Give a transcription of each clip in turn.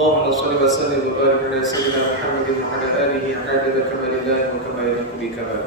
Allahumma shalli wa sallim wa barik ala sayyidina Muhammadin wa ala alihi adada kamalillahi wa kamali kulli kamal.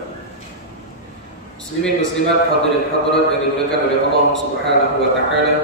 Muslimin muslimat hadirin hadirat yang dimuliakan oleh Allah Subhanahu wa taala,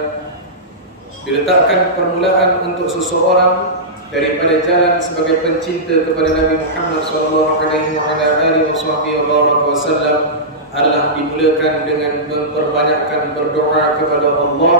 diletakkan permulaan untuk seseorang daripada jalan sebagai pencinta kepada Nabi Muhammad sallallahu alaihi wa ala alihi wasallam adalah dimulakan dengan memperbanyakkan berdoa kepada Allah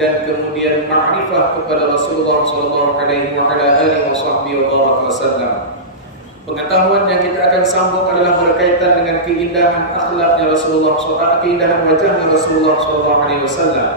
dan kemudian ma'rifah kepada Rasulullah sallallahu alaihi wa ala alihi wasallam. Pengetahuan yang kita akan sambung adalah berkaitan dengan keindahan akhlaknya Rasulullah SAW, keindahan wajahnya Rasulullah sallallahu alaihi wasallam,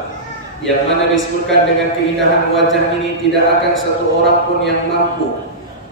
yang mana disebutkan dengan keindahan wajah ini tidak akan satu orang pun yang mampu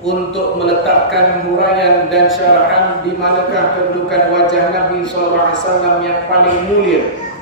untuk meletakkan huraian dan syarahan di manakah kedudukan wajah Nabi sallallahu alaihi wasallam yang paling mulia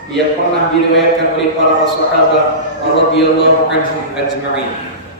yang pernah diriwayatkan oleh para sahabat radhiyallahu anhum ajma'in.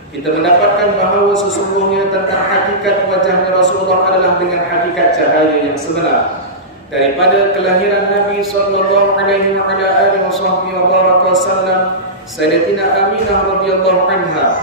Kita mendapatkan bahawa sesungguhnya tentang hakikat wajahnya Rasulullah adalah dengan hakikat cahaya yang sebenar. Daripada kelahiran Nabi sallallahu alaihi wa ala alihi wasallam, Sayyidatina Aminah radhiyallahu anha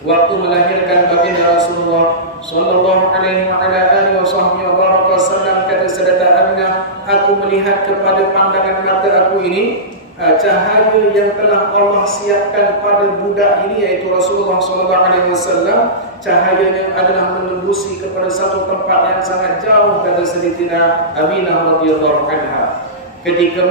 waktu melahirkan baginda Rasulullah sallallahu alaihi wa ala alihi wasallam, kata Sayyidatina Aminah, aku melihat kepada pandangan mata aku ini cahaya yang telah Allah siapkan pada budak ini, yaitu Rasulullah sallallahu alaihi wasallam. Cahayanya adalah menembusi kepada satu tempat yang sangat jauh, kata Sayyidatina Aminah radhiyallahu anha. Ketika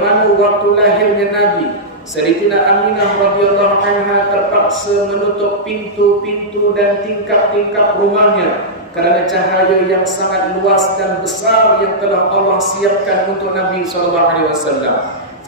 mana waktu lahirnya Nabi, Sayyidatina Aminah radhiyallahu anha terpaksa menutup pintu-pintu dan tingkap-tingkap rumahnya kerana cahaya yang sangat luas dan besar yang telah Allah siapkan untuk Nabi sallallahu alaihi wasallam.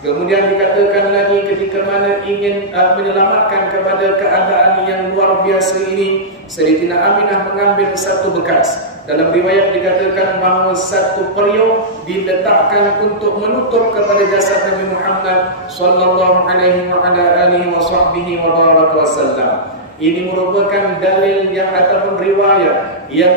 Kemudian dikatakan lagi ketika mana ingin menyelamatkan kepada keadaan yang luar biasa ini, Sayyidatina Aminah mengambil satu bekas. Dalam riwayat dikatakan bahawa satu periuk diletakkan untuk menutup kepada jasad Nabi Muhammad sallallahu alaihi wa ala alihi wasallam. Ini merupakan dalil yang ataupun riwayat yang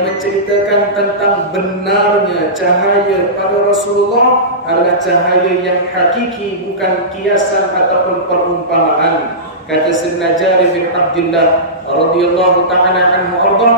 menceritakan tentang benarnya cahaya pada Rasulullah adalah cahaya yang hakiki, bukan kiasan ataupun perumpamaan. Kata Sayyidina Jarir bin Abdullah radhiyallahu ta'ala anhu arda,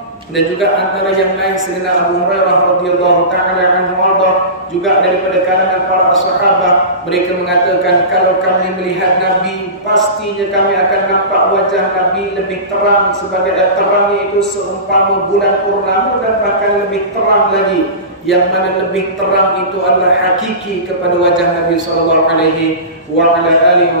dan juga antara yang lain Sayyidina Abu Hurairah radhiyallahu ta'ala anhu arda, juga daripada kalangan para sahabat, mereka mengatakan kalau kami melihat Nabi, pastinya kami akan nampak wajah Nabi lebih terang, sebagai terangnya itu seumpama bulan purnama, dan bahkan lebih terang lagi, yang mana lebih terang itu adalah hakiki kepada wajah Nabi sallallahu alaihi wa ala alihi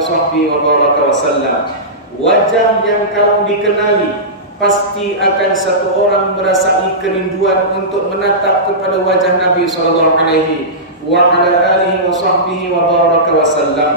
wasallam. Wajah yang kalau dikenali, pasti akan satu orang merasai kerinduan untuk menatap kepada wajah Nabi sallallahu alaihi wa ala alihi wasallam.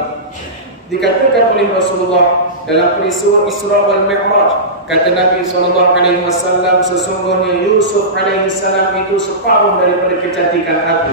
Dikatakan oleh Rasulullah dalam peristiwa Isra wal Mi'raj, kata Nabi sallallahu alaihi wasallam, sesungguhnya Yusuf alaihi salam itu separuh daripada kecantikan aku.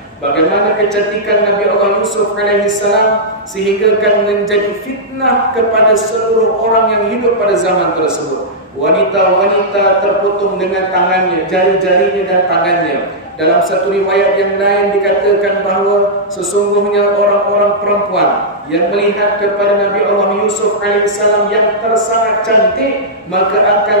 Bagaimana kecantikan Nabi Allah Yusuf alaihi salam sehingga kan menjadi fitnah kepada seluruh orang yang hidup pada zaman tersebut. Wanita-wanita terputung dengan tangannya, jari-jarinya dan tangannya. Dalam satu riwayat yang lain dikatakan bahawa sesungguhnya orang-orang perempuan yang melihat kepada Nabi Allah Yusuf alaihissalam yang tersangat cantik, maka akan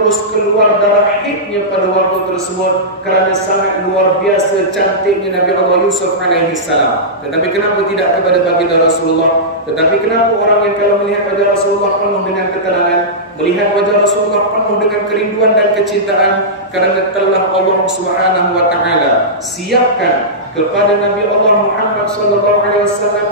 terus keluar darah haidnya pada waktu tersebut kerana sangat luar biasa cantiknya Nabi Allah Yusuf alaihissalam. Tetapi kenapa tidak kepada baginda Rasulullah? Tetapi kenapa orang yang kalau melihat wajah Rasulullah penuh dengan ketenangan, melihat wajah Rasulullah penuh dengan kerinduan dan kecintaan, kerana telah Allah Subhanahu wa taala siapkan kepada Nabi Allah Muhammad sallallahu alaihi wasallam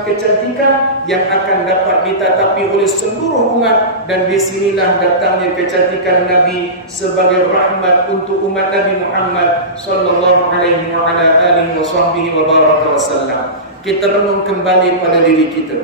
kecantikan yang akan dapat ditatapi oleh seluruh umat, dan disinilah datangnya kecantikan Nabi sebagai rahmat untuk umat Nabi Muhammad sallallahu alaihi wa ala alihi wasallam. Kita renung kembali pada diri kita.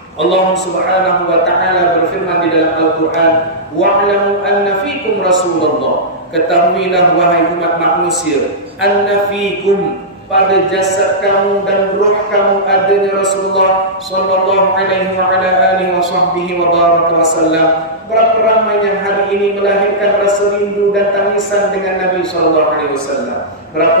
Allah Subhanahu wa taala berfirman di dalam Al-Qur'an, wa'lamu anna fikum Rasulullah. Ketahuilah wahai umat manusia, anna fikum, pada jasad kamu dan roh kamu adanya Rasulullah sallallahu alaihi wa ala alihi wa sahbihi wa baraka wasallam. Berapa ramai yang hari ini melahirkan rasa rindu dan tangisan dengan Nabi sallallahu alaihi wasallam. Berapa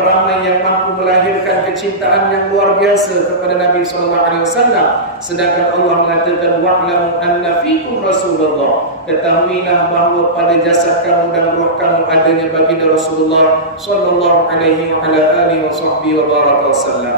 ramai yang mampu melahirkan kecintaan yang luar biasa kepada Nabi sallallahu alaihi wasallam, sedangkan Allah mengatakan wa'lamu anna fikum Rasulullah. Ketahuilah bahawa pada jasad kamu dan roh kamu adanya baginda Rasulullah sallallahu alaihi wa ala alihi wa sahbihi wa baraka wasallam.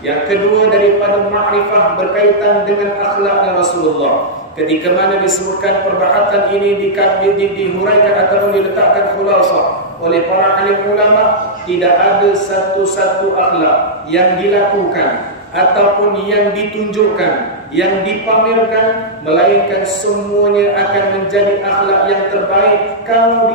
Yang kedua daripada ma'rifah berkaitan dengan akhlaknya Rasulullah. Ketika mana disebutkan perbahasan ini dihuraikan atau diletakkan khulasah oleh para alim ulama, tidak ada satu-satu akhlak yang dilakukan ataupun yang ditunjukkan, yang dipamerkan, melainkan semuanya akan menjadi akhlak yang terbaik kalau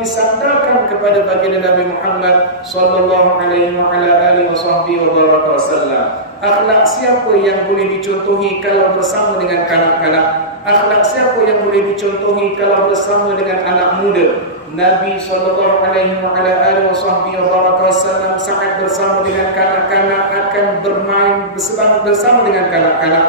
disandarkan kepada baginda Nabi Muhammad sallallahu alaihi wa ala alihi wasallam. Akhlak siapa yang boleh dicontohi kalau bersama dengan kanak-kanak? Akhlak siapa yang boleh dicontohi kalau bersama dengan anak muda? Nabi sallallahu alaihi wa ala alihi wasallam saat bersama dengan kanak-kanak akan bermain bersama dengan kanak-kanak.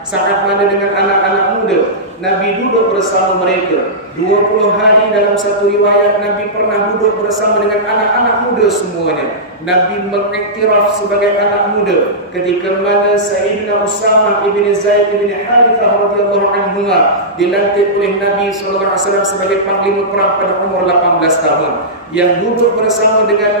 Saat mana dengan anak-anak muda, Nabi duduk bersama mereka. 20 hari dalam satu riwayat Nabi pernah duduk bersama dengan anak-anak muda semuanya. Nabi mengiktiraf sebagai anak muda ketika mana Sayyidina Usamah ibn Zaid ibn Harithah radhiyallahu anhu dilantik oleh Nabi sallallahu alaihi wasallam sebagai panglima perang pada umur 18 tahun, yang duduk bersama dengan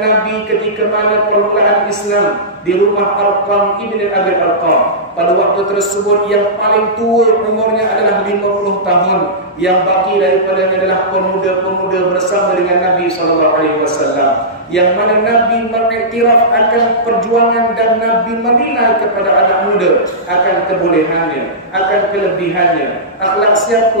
Nabi ketika mana permulaan Islam di rumah Arqam ibn Abi Arqam. Pada waktu tersebut yang paling tua umurnya adalah 50 tahun, yang baki daripadanya adalah pemuda-pemuda bersama dengan Nabi sallallahu alaihi wasallam, yang mana Nabi mengiktiraf akan perjuangan dan Nabi menilai kepada anak muda akan kebolehannya, akan kelebihannya. Akhlak siapa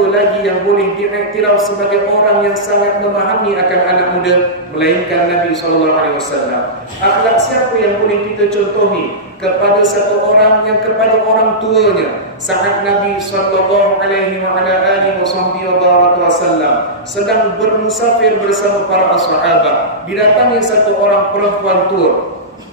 lagi yang boleh diiktiraf sebagai orang yang sangat memahami akan anak muda melainkan Nabi sallallahu alaihi wasallam? Akhlak siapa yang boleh kita contohi kepada satu orang yang kepada orang tuanya? Saat Nabi sallallahu alaihi wa ala alihi wasallam sedang bermusafir bersama para sahabat, didatangi satu orang perempuan tua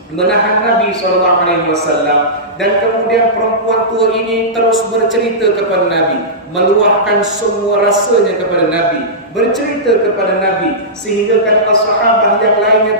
menahan Nabi sallallahu alaihi wasallam, dan kemudian perempuan tua ini terus bercerita kepada Nabi, meluahkan semua rasanya kepada Nabi, bercerita kepada Nabi, sehingga kan sahabat yang lainnya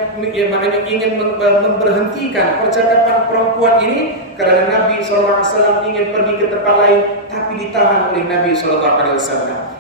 maknanya ingin memberhentikan percakapan perempuan ini kerana Nabi SAW ingin pergi ke tempat lain, tapi ditahan oleh Nabi SAW.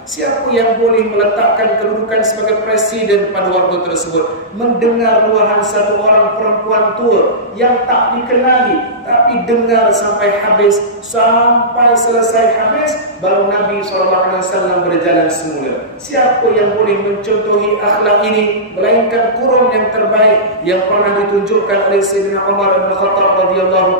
Siapa yang boleh meletakkan kedudukan sebagai presiden pada waktu tersebut mendengar luahan satu orang perempuan tua yang tak dikenali, tapi dengar sampai habis, sampai selesai habis, baru Nabi SAW berjalan semula. Siapa yang boleh mencontohi akhlak ini melainkan kurun yang terbaik yang pernah ditunjukkan oleh Sayyidina Umar bin Khattab radhiyallahu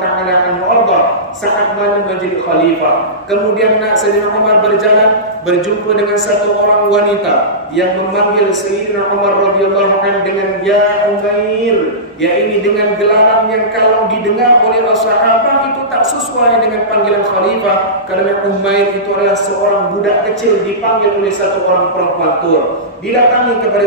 ta'ala anhu arda saat mana menjadi khalifah. Kemudian Sayyidina Umar berjalan berjumpa dengan satu orang wanita yang memanggil Sayyidina Umar radhiyallahu anhu dengan ya Umair, yaitu dengan gelaran yang kalau didengar oleh sahabat itu tak sesuai dengan panggilan khalifah, kerana Umair itu adalah seorang budak kecil dipanggil oleh satu orang perempuan tua. Didatangi kepada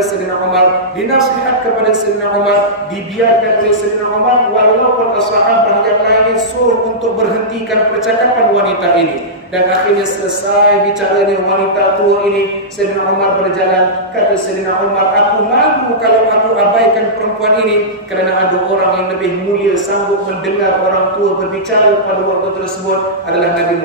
Sayyidina Umar, dinasihat kepada Sayyidina Umar, dibiarkan oleh Sayyidina Umar walaupun sahabat yang lain suruh untuk berhentikan percakapan wanita ini. Dan akhirnya selesai bicaranya wanita tua ini, Sayyidina Umar berjalan. Kata Sayyidina Umar, aku malu kalau aku abaikan perempuan ini, kerana ada orang yang lebih mulia sanggup mendengar orang tua berbicara pada waktu tersebut adalah Nabi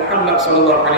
Muhammad SAW.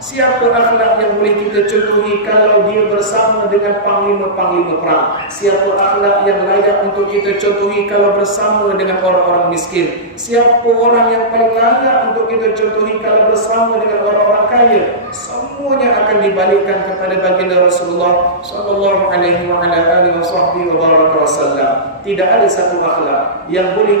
Siapa akhlak yang boleh kita contohi kalau dia bersama dengan panglima-panglima perang? Siapa akhlak yang layak untuk kita contohi kalau bersama dengan orang-orang miskin? Siapa orang yang paling layak untuk kita contohi kalau bersama dengan orang-orang kaya? Semuanya akan dibalikkan kepada baginda Rasulullah sallallahu alaihi wa ala alihi wasallam. Tidak ada satu akhlak yang boleh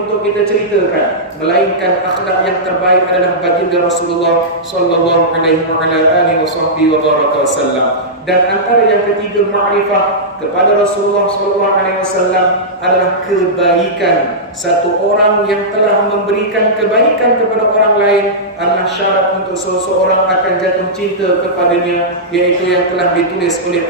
untuk kita ceritakan melainkan akhlak yang terbaik adalah baginda Rasulullah sallallahu alaihi wa ala alihi wasallam. Dan antara yang ketiga ma'rifah kepada Rasulullah sallallahu alaihi wasallam adalah kebaikan. Satu orang yang telah memberikan kebaikan kepada orang lain adalah syarat untuk seseorang akan jatuh cinta kepadanya, yaitu yang telah ditulis oleh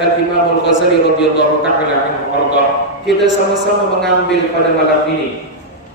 Al-Imam Al-Ghazali radhiyallahu ta'ala anhu arda. Kita sama-sama mengambil pada malam ini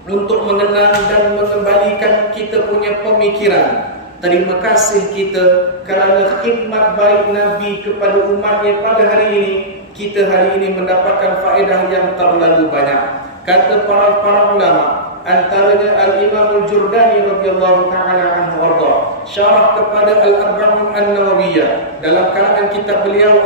untuk mengenang dan mengembalikan kita punya pemikiran. Terima kasih kita kerana khidmat baik Nabi kepada umatnya pada hari ini. Kita hari ini mendapatkan faedah yang terlalu banyak. Kata para ulama, antaranya Al-Imam Al-Jurdani radhiyallahu ta'ala anhu warda, syarah kepada Al-Arba'un An-Nawawiyah, dalam kalangan kitab beliau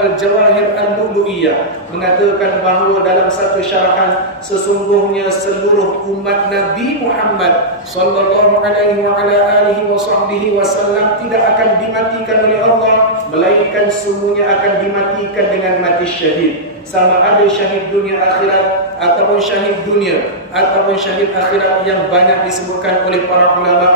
Al-Jawahir Al-Lu'lu'iyah, mengatakan bahawa dalam satu syarahan, sesungguhnya seluruh umat Nabi Muhammad sallallahu alaihi wa ala alihi wa sahbihi wasallam tidak akan dimatikan oleh Allah, melainkan semuanya akan dimatikan dengan mati syahid. Sama ada syahid dunia akhirat ataupun syahid dunia ataupun syahid akhirat yang banyak disebutkan oleh para ulama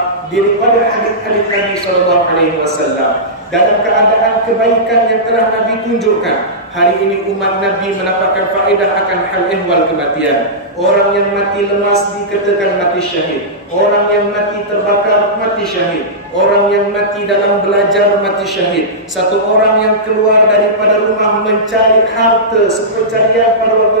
daripada hadis-hadis Nabi sallallahu alaihi wasallam. Dalam keadaan kebaikan yang telah Nabi tunjukkan, hari ini umat Nabi mendapatkan faedah akan hal ehwal kematian. Orang yang mati lemas dikatakan mati syahid. Orang yang mati terbakar mati syahid. Orang yang mati dalam belajar mati syahid. Satu orang yang keluar daripada rumah mencari harta, sepencarian pada waktu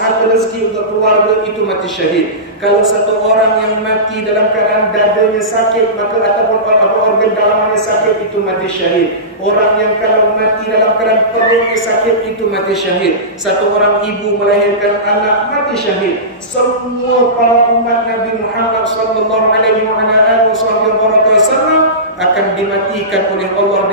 harta rezeki untuk keluarga, itu mati syahid. Kalau satu orang yang mati dalam keadaan dadanya sakit, maka ataupun organ dalamannya sakit, itu mati syahid. Orang yang kalau mati dalam keadaan perutnya sakit, itu mati syahid. Satu orang ibu melahirkan anak, mati syahid. Semua para umat Nabi Muhammad sallallahu alaihi wasallam akan dimatikan oleh Allah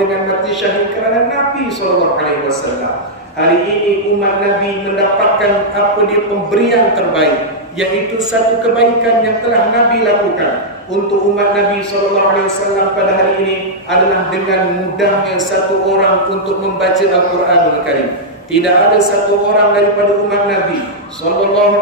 dengan mati syahid kerana Nabi sallallahu alaihi wasallam. Hari ini umat Nabi mendapatkan apa dia pemberian terbaik, yaitu satu kebaikan yang telah Nabi lakukan untuk umat Nabi SAW pada hari ini adalah dengan mudahnya satu orang untuk membaca Al-Quranul Karim. Tidak ada satu orang daripada umat Nabi SAW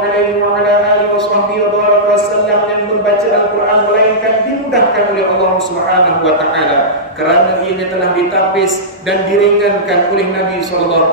yang membaca Al-Quran melainkan dimudahkan oleh Allah Subhanahu wa Ta'ala, kerana ianya telah ditapis dan diringankan oleh Nabi SAW.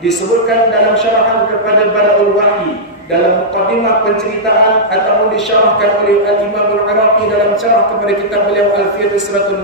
Disebutkan dalam syarahan kepada Bada'ul Wahyi, dalam muqaddimah penceritaan ataupun disyarahkan oleh Al-Imam Al-Iraqi dalam syarah kepada kitab beliau Al-Fiqh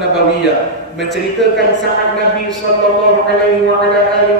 Nabawiyah, menceritakan saat Nabi sallallahu alaihi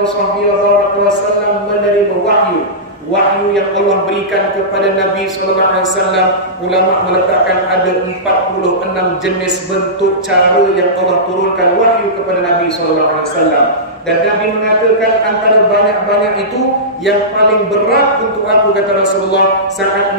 wasallam menerima wahyu yang Allah berikan kepada Nabi sallallahu alaihi wasallam. Ulama meletakkan ada 46 jenis bentuk cara yang Allah turunkan wahyu kepada Nabi sallallahu alaihi wasallam. Dan Nabi mengatakan antara banyak-banyak itu yang paling berat untuk aku, kata Rasulullah, saat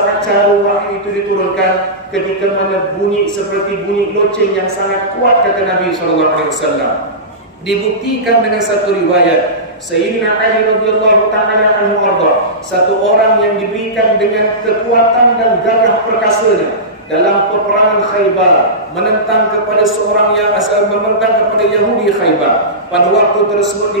cara wahyu itu diturunkan, ketika mana bunyi seperti bunyi loceng yang sangat kuat, kata Nabi SAW. Dibuktikan dengan satu riwayat, Sayyidina Ali radhiyallahu ta'ala anhu arda, satu orang yang diberikan dengan kekuatan dan gagah perkasanya dalam peperangan Khaybar, menentang kepada seorang yang menentang kepada Yahudi Khaybar. Pada waktu tersebut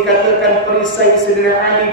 dikatakan perisai Sayyidina Ali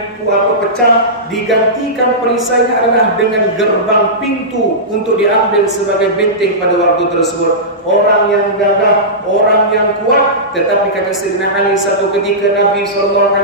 pecah, digantikan perisainya adalah dengan gerbang pintu untuk diambil sebagai benteng pada waktu tersebut. Orang yang gagah, orang yang kuat. Tetapi kata Sayyidina Ali, satu ketika Nabi SAW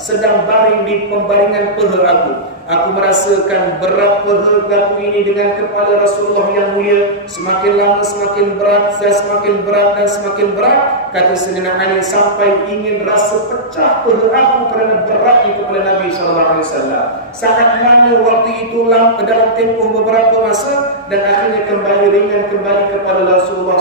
sedang baring di pembaringan peha aku merasakan berat peha aku ini dengan kepala Rasulullah yang mulia. Semakin lama semakin berat, saya semakin berat dan semakin berat. Kata Sayyidina Ali, sampai ingin rasa pecah peha aku kerana beratnya kepala Nabi SAW. Sangat mana waktu itu dalam tempoh beberapa masa, dan akhirnya kembali ringan kembali kepada Rasulullah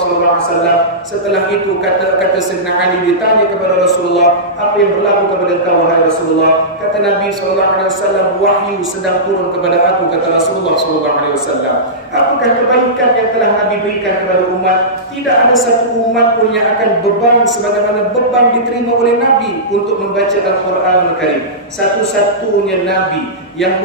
SAW. Setelah itu kata Sayyidina Ali ditanya kepada Rasulullah, apa yang berlaku kepada engkau wahai Rasulullah? Kata Nabi SAW, wahyu sedang turun kepada aku, kata Rasulullah SAW. Apakah kebaikan yang telah Nabi berikan kepada umat? Tidak ada satu umat pun yang akan beban sebagaimana beban diterima oleh Nabi untuk membaca Al-Quran Al-Karim. Satu-satunya Nabi yang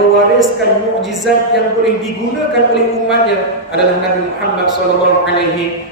mewariskan mukjizat yang boleh digunakan oleh umatnya adalah Nabi Muhammad sallallahu alaihi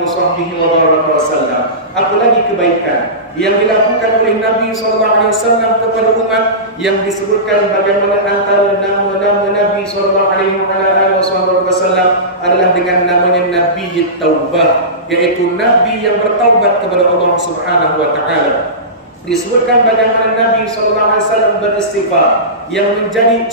wasallam. Apalagi kebaikan yang dilakukan oleh Nabi sallallahu alaihi wasallam kepada umat, yang disebutkan bagaimana antara nama-nama Nabi sallallahu alaihi wasallam adalah dengan namanya Nabi Taubah, yaitu Nabi yang bertaubat kepada Allah Subhanahu wa Ta'ala. Disebutkan bagaimana Nabi SAW beristighfar yang menjadi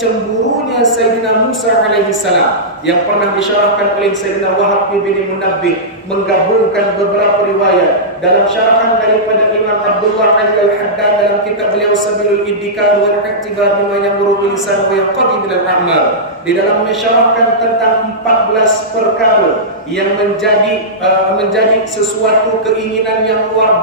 cemburunya Sayyidina Musa alaihissalam, yang pernah disyarahkan oleh Sayyidina Wahab bin Munabbih, menggabungkan beberapa riwayat dalam syarahan daripada Imam Abdullah Ali Al-Haddad dalam kitab beliau Sabilul Iddikar wal I'tibar bima yamuru bil lisan wa yaqdi bil amal, di dalam mensyarahkan tentang 14 perkara yang menjadi sesuatu keinginan yang luar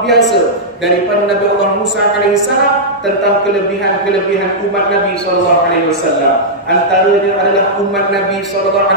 biasa daripada Nabi Allah Musa alaihissalam tentang kelebihan umat Nabi SAW. Antaranya adalah umat Nabi SAW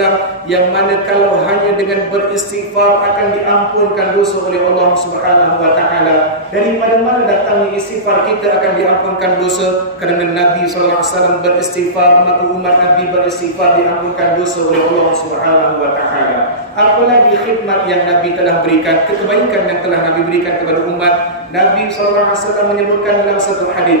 yang mana kalau hanya dengan beristighfar akan diampunkan dosa oleh Allah Subhanahu wa taala. Daripada mana datangnya istighfar kita akan diampunkan dosa? Kerana Nabi SAW beristighfar, maka umat Nabi beristighfar diampunkan dosa oleh Allah Subhanahu wa taala. Apalagi khidmat yang Nabi telah berikan, kebaikan yang telah Nabi berikan kepada umat. Nabi SAW menyebutkan dalam satu hadis,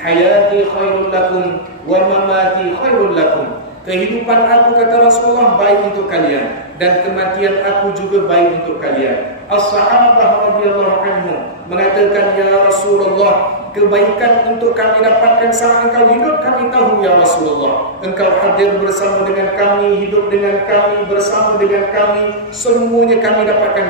hayati khairul lakum wa mamati khairul lakum. Kehidupan aku, kata Rasulullah, baik untuk kalian, dan kematian aku juga baik untuk kalian. As-sahabah radhiyallahu anhum mengatakan, ya Rasulullah, kebaikan untuk kami dapatkan saat engkau hidup kami tahu ya Rasulullah. Engkau hadir bersama dengan kami, hidup dengan kami, bersama dengan kami, semuanya kami dapatkan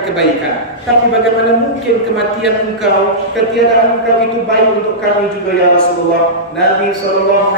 kebaikan. Tapi bagaimana mungkin kematian engkau, ketiadaan engkau itu baik untuk kami juga ya Rasulullah? Nabi SAW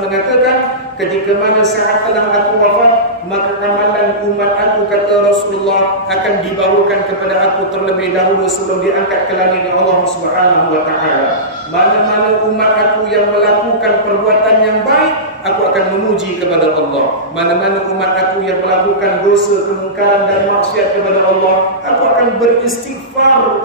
mengatakan, ketika mana saat telah aku wafat, maka amalan umat aku, kata Rasulullah, akan dibawakan kepada aku terlebih dahulu sebelum diangkat ke langit Allah Subhanahu wa taala. Mana-mana umat aku yang melakukan perbuatan yang baik, aku akan memuji kepada Allah. Mana-mana umat aku yang melakukan dosa, kemungkaran dan maksiat kepada Allah, aku akan beristighfar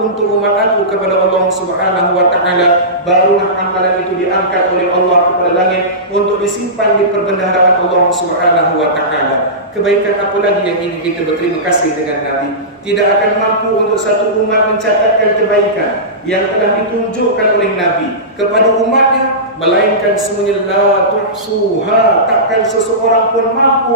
untuk umat aku kepada Allah Subhanahu wa taala. Barulah amalan itu diangkat oleh Allah kepada langit untuk disimpan di perbendaharaan Allah Subhanahu wa taala. Kebaikan apa lagi yang ingin kita berterima kasih dengan Nabi? Tidak akan mampu untuk satu umat mencatatkan kebaikan yang telah ditunjukkan oleh Nabi kepada umatnya, melainkan semuanya la tuhsuha. Takkan seseorang pun mampu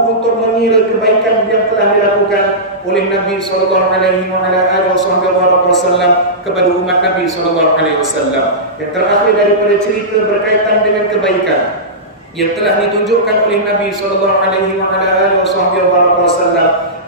untuk mengira kebaikan yang telah dilakukan oleh Nabi SAW kepada umat Nabi SAW. Yang terakhir daripada cerita berkaitan dengan kebaikan yang telah ditunjukkan oleh Nabi SAW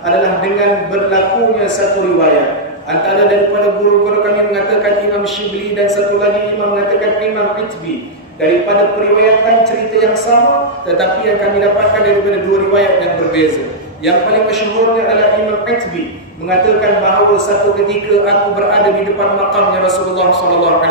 adalah dengan berlakunya satu riwayat. Antara daripada guru-guru kami mengatakan Imam Shibli, dan satu lagi imam mengatakan Imam Itbi, daripada periwayatan cerita yang sama, tetapi yang kami dapatkan daripada dua riwayat yang berbeza. Yang paling masyhurnya adalah Imam Itbi mengatakan bahawa satu ketika aku berada di depan makamnya Rasulullah SAW,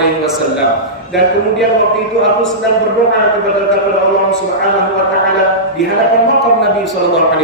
dan kemudian waktu itu aku sedang berdoa kepada Allah Subhanahu wa taala di hadapan makam Nabi SAW.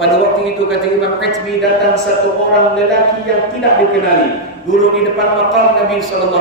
Pada waktu itu, kata Imam Itbi, datang satu orang lelaki yang tidak dikenali, duduk di depan makam Nabi SAW,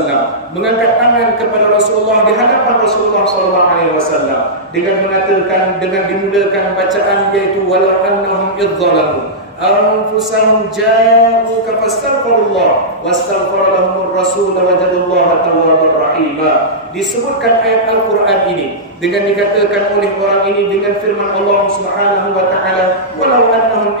mengangkat tangan kepada Rasulullah di hadapan Rasulullah SAW dengan mengatakan, dengan dimulakan bacaan, yaitu walau annahum idzalamu anfusahum ja'uka fastaghfirullah wastaghfara lahumur rasul wajadallaha tawwabar rahima. Disebutkan ayat Al-Quran ini dengan dikatakan oleh orang ini dengan firman Allah Subhanahu wa taala, walau annahum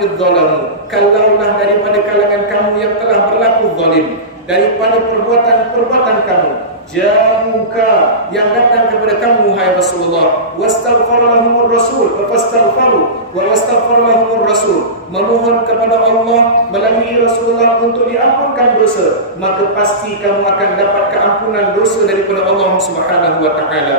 idzalamu, kalaulah daripada kalangan kamu yang telah berlaku zalim, daripada perbuatan kamu, ja'uka, yang datang kepada kamu wahai Rasulullah, wastaghfara lahumur rasul fastaghfaru wa wastaghfara lahumur rasul, memohon kepada Allah melalui Rasulullah untuk diampunkan dosa, maka pasti kamu akan dapat keampunan dosa daripada Allah Subhanahu wa taala.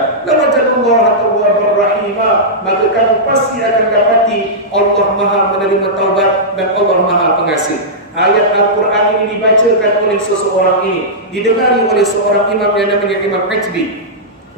Lawajadullaha tawwabar rahima, maka kamu pasti akan dapati Allah Maha menerima taubat dan Allah Maha pengasih. Ayat Al-Quran ini dibacakan oleh seseorang ini, didengari oleh seorang imam yang namanya Imam Itbi.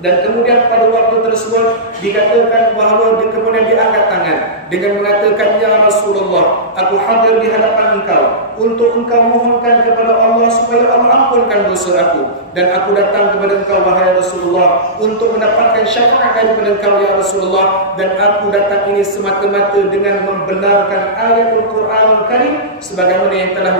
Dan kemudian pada waktu tersebut dikatakan bahawa kemudian diangkat tangan dengan mengatakan, ya Rasulullah, aku hadir di hadapan engkau untuk engkau mohonkan kepada Allah supaya Allah ampunkan dosa aku, dan aku datang kepada engkau wahai Rasulullah untuk mendapatkan syafaat daripada engkau ya Rasulullah, dan aku datang ini semata-mata dengan membenarkan ayat Al-Quran Karim sebagaimana yang telah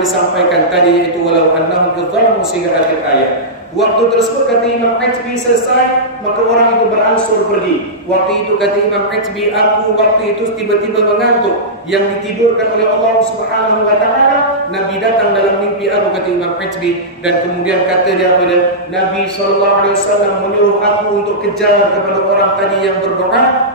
disampaikan tadi, yaitu walau annahum idzalamu, sehingga akhir ayat. Waktu tersebut kata Imam Ajbi selesai, maka orang itu berangsur pergi. Waktu itu kata Imam Ajbi, aku waktu itu tiba-tiba mengantuk, yang ditidurkan oleh Allah Subhanahu wa taala. Nabi datang dalam mimpi aku, kata Imam Ajbi, dan kemudian kata dia pada Nabi SAW menyuruh aku untuk kejar kepada orang tadi yang berdoa,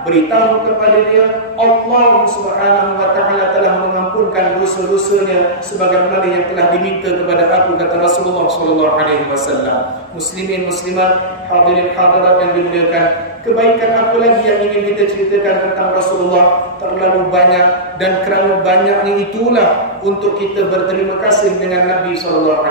beritahu kepada dia Allah Subhanahu wa taala telah mengampunkan dosa-dosanya sebagaimana yang telah diminta kepada aku, kata Rasulullah SAW. Muslimin muslimat, hadirin hadirat yang dimuliakan, kebaikan apa lagi yang ingin kita ceritakan tentang Rasulullah? Terlalu banyak, dan kerana banyaknya itulah untuk kita berterima kasih dengan Nabi SAW.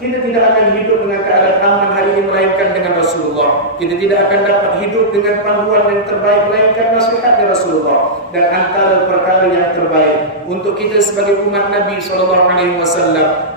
Kita tidak akan hidup dengan keadaan aman hari ini melainkan dengan Rasulullah. Kita tidak akan dapat hidup dengan panduan yang terbaik melainkan nasihatnya Rasulullah. Dan antara perkara yang terbaik untuk kita sebagai umat Nabi SAW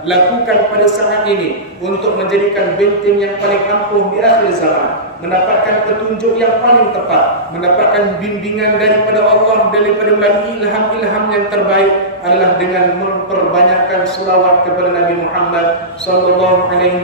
lakukan pada saat ini untuk menjadikan benteng yang paling ampuh di akhir zaman, mendapatkan petunjuk yang paling tepat, mendapatkan bimbingan daripada Allah, daripada melalui ilham-ilham yang terbaik adalah dengan memperbanyakkan selawat kepada Nabi Muhammad sallallahu alaihi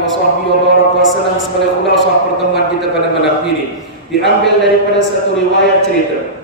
wasallam sebagai khulasah pertemuan kita pada malam ini. Diambil daripada satu riwayat cerita.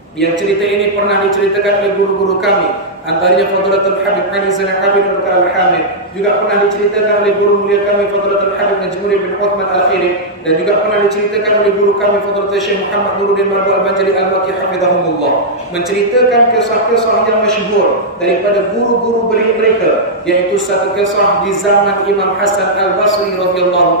Yang cerita ini pernah diceritakan oleh guru-guru kami, antaranya Fadlatul Habib Ali Zainal Abidin Al-Hamid, juga pernah diceritakan oleh guru mulia kami Fadlatul Habib Najmuri bin Uthman Al-Khiri, dan juga pernah diceritakan oleh guru kami Fadlatul Syekh Muhammad Nuruddin Mardu Al-Banjari Al-Maki hafizahumullah, menceritakan kisah-kisah yang masyhur daripada guru-guru beri mereka, yaitu satu kisah di zaman Imam Hasan Al-Basri radhiyallahu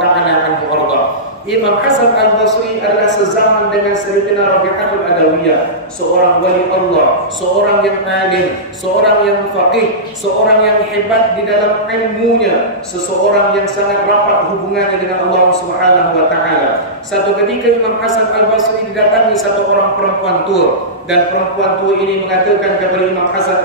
ta'ala anhu arda. Imam Hasan Al-Basri adalah sezaman dengan Sayyidina Rabi'atul Adawiyah, seorang wali Allah, seorang yang alim, seorang yang faqih, seorang yang hebat di dalam ilmunya, seseorang yang sangat rapat hubungannya dengan Allah Subhanahu wa taala. Satu ketika Imam Hasan Al-Basri didatangi satu orang perempuan tua, dan perempuan tua ini mengatakan kepada Imam Hasan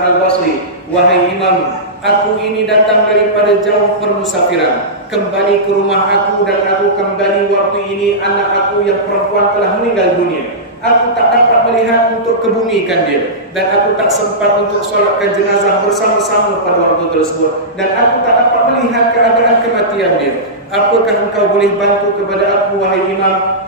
Al-Basri, "Wahai Imam, aku ini datang daripada jauh permusafiran, kembali ke rumah aku, dan aku kembali waktu ini anak aku yang perempuan telah meninggal dunia. Aku tak dapat melihat untuk kebumikan dia, dan aku tak sempat untuk solatkan jenazah bersama-sama pada waktu tersebut, dan aku tak dapat melihat keadaan kematian dia. Apakah engkau boleh bantu kepada aku, wahai Imam,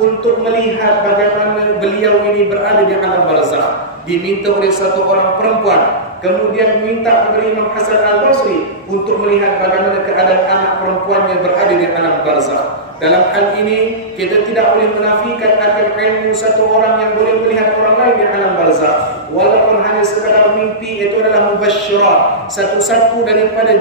untuk melihat bagaimana beliau ini berada di alam barzakh?" Diminta oleh satu orang perempuan, kemudian minta kepada Imam Hasan Al-Basri untuk melihat bagaimana keadaan anak perempuannya berada di alam barzakh. Dalam hal ini, kita tidak boleh menafikan akan ilmu satu orang yang boleh melihat orang lain di alam barzakh, walaupun hanya sekadar mimpi. Itu adalah mubasyirat. Satu-satu daripada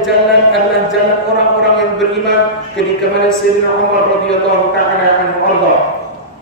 jalan adalah jalan orang-orang yang beriman. Ketika mana Sayyidina Umar radhiyallahu ta'ala anhu arda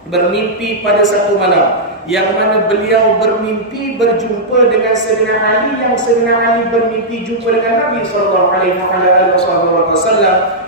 bermimpi pada satu malam, yang mana beliau bermimpi berjumpa dengan Sayyidina Ali, yang Sayyidina Ali bermimpi jumpa dengan Nabi SAW.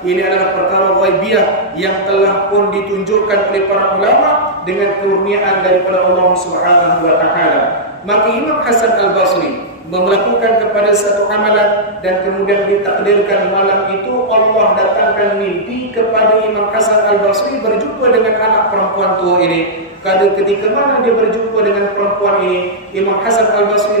Ini adalah perkara ghaibiyah yang telah pun ditunjukkan oleh para ulama dengan kurniaan daripada Allah Subhanahu wa taala. Maka Imam Hasan Al-Basri melakukan kepada satu amalan, dan kemudian ditakdirkan malam itu Allah datangkan mimpi kepada Imam Hasan Al-Basri berjumpa dengan anak perempuan tua ini. Ketika mana dia berjumpa dengan perempuan ini, Imam Hasan Al-Basri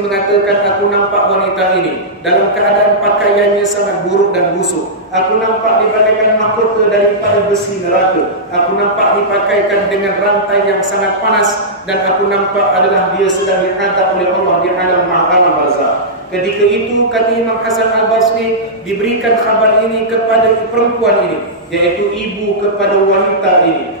mengatakan, "Aku nampak wanita ini dalam keadaan pakaiannya sangat buruk dan busuk. Aku nampak dipakaikan mahkota daripada besi neraka. Aku nampak dipakaikan dengan rantai yang sangat panas, dan aku nampak adalah dia sedang diangkat oleh Allah di alam barzakh." Ketika itu, kata Imam Hasan Al-Basri, diberikan khabar ini kepada perempuan ini, yaitu ibu kepada wanita ini.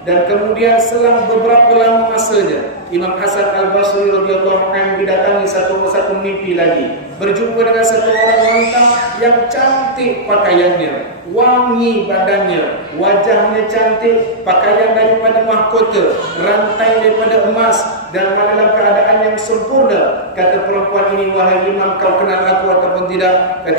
Dan kemudian selang beberapa lama masanya, Imam Hasan Al-Basri radhiyallahu anhu didatangi satu mimpi lagi, berjumpa dengan satu orang wanita yang cantik pakaiannya, wangi badannya, wajahnya cantik, pakaian daripada mahkota, rantai daripada emas, dan dalam keadaan yang sempurna. Kata perempuan ini, "Wahai Imam, kau kenal aku ataupun tidak?" Kata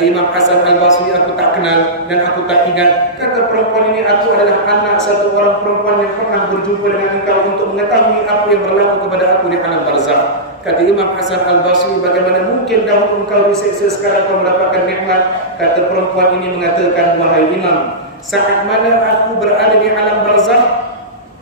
Imam Hasan Al-Basri, "Aku tak kenal dan aku tak ingat." Kata perempuan ini, "Aku adalah anak satu orang perempuan yang pernah berjumpa dengan engkau untuk mengetahui apa yang berlaku kepada aku di alam barzakh." Kata Imam Hasan Al-Basri, "Bagaimana mungkin dahulu engkau diseksa, sekarang kau mendapatkan nikmat?" Kata perempuan ini mengatakan, "Wahai Imam, saat mana aku berada di alam barzakh,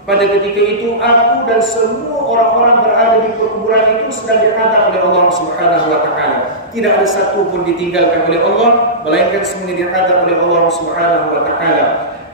pada ketika itu aku dan semua orang-orang berada di perkuburan itu sedang diadab oleh Allah Subhanahu wa taala. Tidak ada satu pun ditinggalkan oleh Allah, melainkan semuanya diadab oleh Allah Subhanahu wa taala.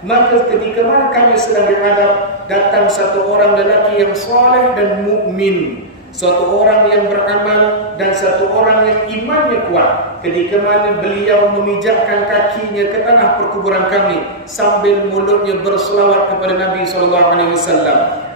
Maka ketika mana kami sedang beradab, datang satu orang lelaki yang saleh dan mukmin, satu orang yang beramal dan satu orang yang imannya kuat. Ketika mana beliau memijakkan kakinya ke tanah perkuburan kami sambil mulutnya berselawat kepada Nabi SAW,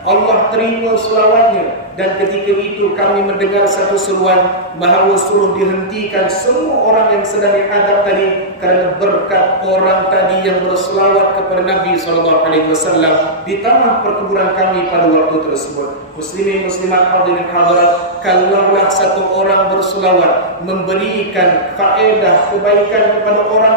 Allah terima selawatnya. Dan ketika itu kami mendengar satu seruan bahawa suruh dihentikan semua orang yang sedang diadab tadi, kerana berkat orang tadi yang berselawat kepada Nabi SAW di tanah perkuburan kami pada waktu tersebut. Muslimin muslimat hadirin hadirat, kalaulah satu orang berselawat memberikan faedah kebaikan kepada orang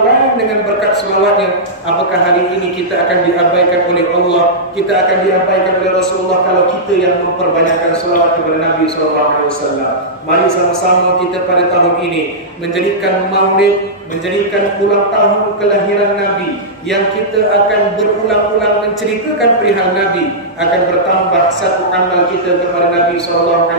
lain dengan berkat selawatnya, apakah hari ini kita akan diabaikan oleh Allah, kita akan diabaikan oleh Rasulullah kalau kita yang memperbanyakkan selawat kepada Nabi SAW? Mari sama-sama kita pada tahun ini menjadikan maulid, menjadikan ulang tahun kelahiran Nabi, yang kita akan berulang-ulang menceritakan perihal Nabi, akan bertambah satu amal kita kepada Nabi SAW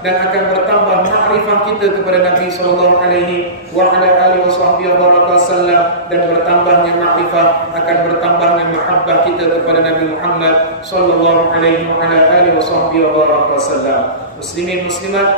dan akan bertambah makrifah kita kepada Nabi SAW dan bertambahnya makrifah, akan bertambahnya mahabbah kita kepada Nabi Muhammad SAW. Muslimin muslimat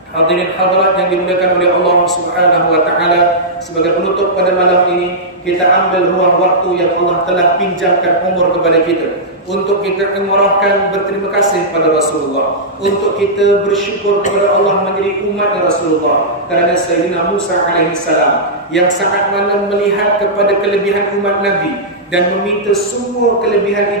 hadirin hadirat yang dimuliakan oleh Allah Subhanahu wa taala, sebagai penutup pada malam ini, kita ambil ruang waktu yang Allah telah pinjamkan umur kepada kita untuk kita mengucapkan berterima kasih pada Rasulullah, untuk kita bersyukur kepada Allah menjadi umat Rasulullah, kerana Sayyidina Musa alaihissalam yang sangat mana melihat kepada kelebihan umat Nabi dan meminta semua kelebihan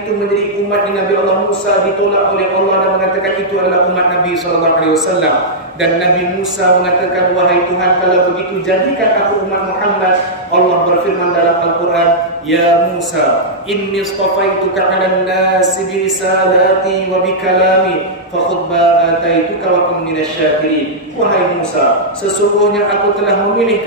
itu menjadi umat Nabi Allah Musa, ditolak oleh Allah dan mengatakan itu adalah umat Nabi SAW. Dan Nabi Musa mengatakan, wahai Tuhan, kalau begitu jadikan aku umat Muhammad. Allah berfirman dalam Al-Quran, ya Musa, inni istafaituka 'alan nasi bi risalati wa bi kalami fakhudh ma ataituka wa kun minasyakirin. Wahai Musa, sesungguhnya aku telah memilih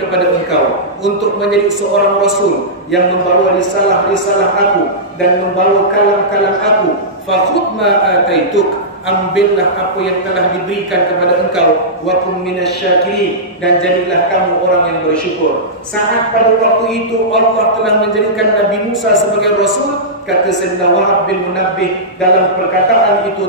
kepada engkau untuk menjadi seorang rasul yang membawa risalah-risalah aku dan membawa kalam-kalam aku. Fakhudh ma ataituk, ambillah apa yang telah diberikan kepada engkau, wa kum minasyakirin, dan jadilah kamu orang yang bersyukur. Saat pada waktu itu Allah telah menjadikan Nabi Musa sebagai rasul, kata Sayyidina Wahab bin Munabbih dalam perkataan itu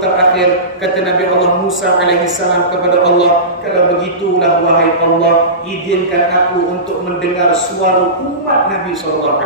terakhir, kata Nabi Allah Musa alaihissalam kepada Allah, kalau begitulah wahai Allah, izinkan aku untuk mendengar suara umat Nabi SAW.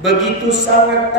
Begitu sangat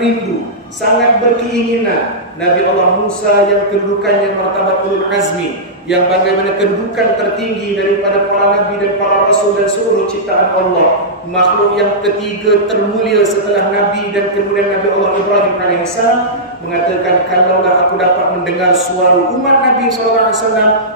rindu, sangat berkeinginan Nabi Allah Musa yang kedudukannya martabat ulul azmi, yang bagaimana kedudukan tertinggi daripada para nabi dan para rasul dan seluruh ciptaan Allah, makhluk yang ketiga termulia setelah Nabi dan kemudian Nabi Allah Ibrahim alaihissalam, mengatakan, kalaulah aku dapat mendengar suara umat Nabi SAW,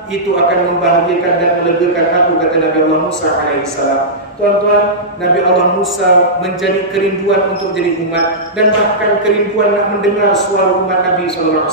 itu akan membahagiakan dan melegakan aku, kata Nabi Allah Musa alaihissalam. Tuan-tuan, Nabi Allah Musa menjadi kerinduan untuk jadi umat, dan bahkan kerinduan nak mendengar suara umat Nabi SAW.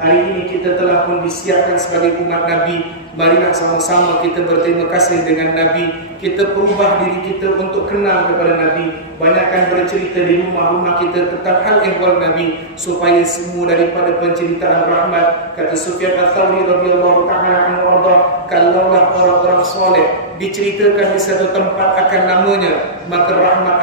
Hari ini kita telah pun disiapkan sebagai umat Nabi. Mari nak sama-sama kita berterima kasih dengan Nabi. Kita perubah diri kita untuk kenal kepada Nabi. Banyakkan bercerita di rumah-rumah kita tentang hal ehwal Nabi, supaya semua daripada penceritaan rahmat, kata Sufyan Ats-Tsauri radhiyallahu ta'ala anhu arda, kalaulah orang-orang soleh diceritakan di satu tempat akan namanya, maka rahmat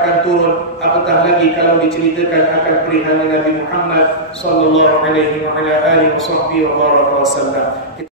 akan turun. Apatah lagi kalau diceritakan akan perihal Nabi Muhammad sallallahu alaihi wa ala alihi wasallam.